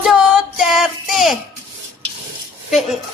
Duterte!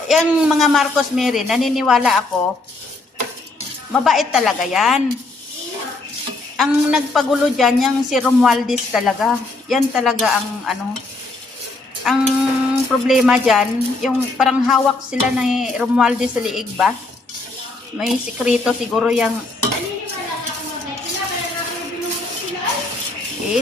Yung mga Marcos Mary, naniniwala ako, mabait talaga yan. Ang nagpagulo dyan, yung si Romualdez talaga. Yan talaga ang ang problema dyan, yung parang hawak sila ni Romualdez sa liig ba? May sikreto siguro yung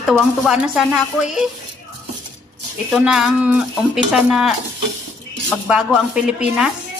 tuwang-tuwa na sana ako eh. Ito na ang umpisa na magbago ang Pilipinas.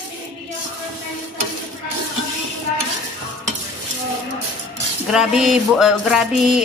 Grabe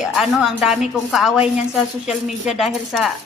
ang dami kong kaaway niyan sa social media dahil sa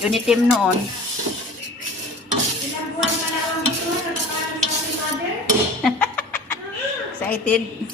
Unitim noon. Excited.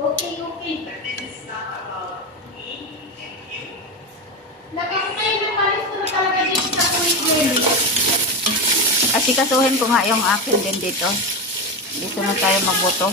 Okay. Nakasay na palis ko na talaga dito sa kulit. Asikasuhin ko nga yung akin din dito. Dito na tayo magboto.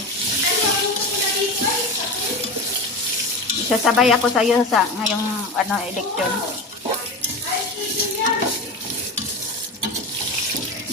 Sasabay ako sa iyo sa ngayong election.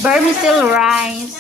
Vermicelli rice.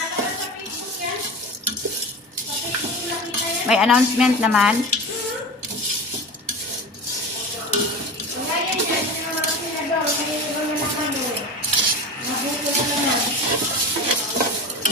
May announcement naman.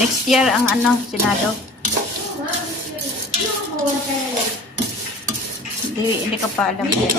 Next year ang Senado. Hindi ko pa alam yan.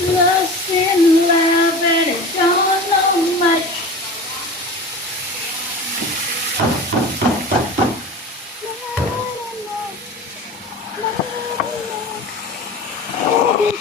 Lost in love and I don't know much.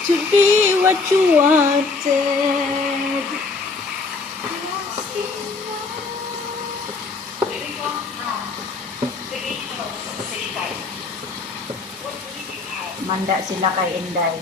To be what you wanted. Manda sila kay Inday.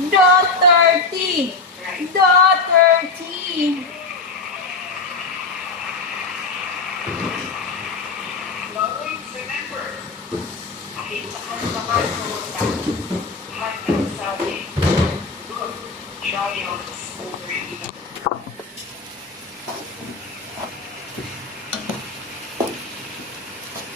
Duterte! Duterte!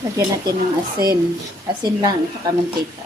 Lagyan natin ng asin. Asin lang, saka mantika.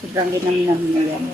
Sobrang ginamnam na yan.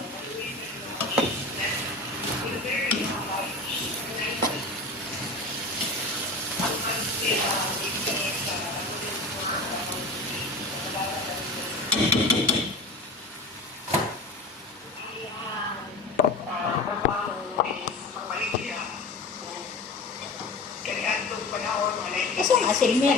Kasi ang asin niya.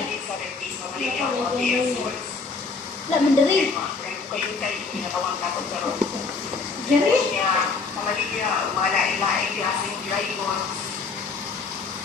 Wala man dari. Dari?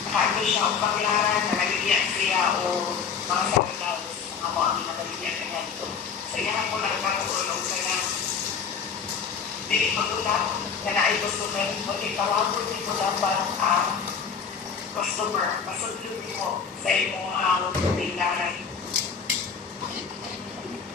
Nakano siya ang panglaran, nakaligyan siya o mga sakitaw, mga mo ang nakaligyan kanya ito. Sa iyahan mo lang kakulong ka na. Dili magulak, na naay customer, magkikawapon dito lang parang ang customer, masundin mo sa imong ang tinglaran.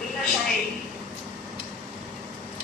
Doon na siya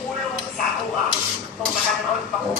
ulong sa ako kung makanood pa ko.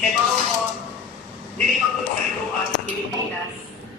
Kaya mo, dili magulak sa Pilipinas,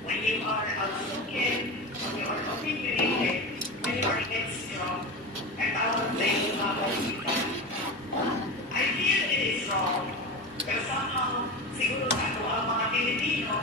when you are a kid, when you are opinionated, when you are headstrong, and I will say you have a I feel it is wrong, pero somehow, siguro sa ako ang mga Pilipino,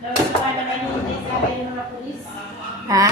Nawala ka naman yung sabi ng mga pulis. Ha?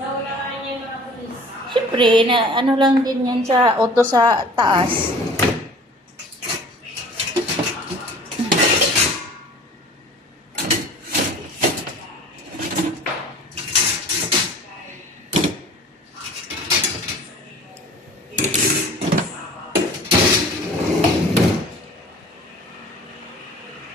Nawala ka niya yung mga pulis. Siyempre, na, ano lang din yan sa auto sa taas.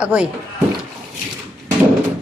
Agoy.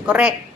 Correct.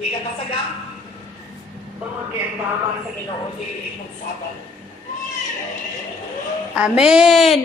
Di ka kasagam. Tungod kay ang babang sa Ginoo dili magsaban. Amen.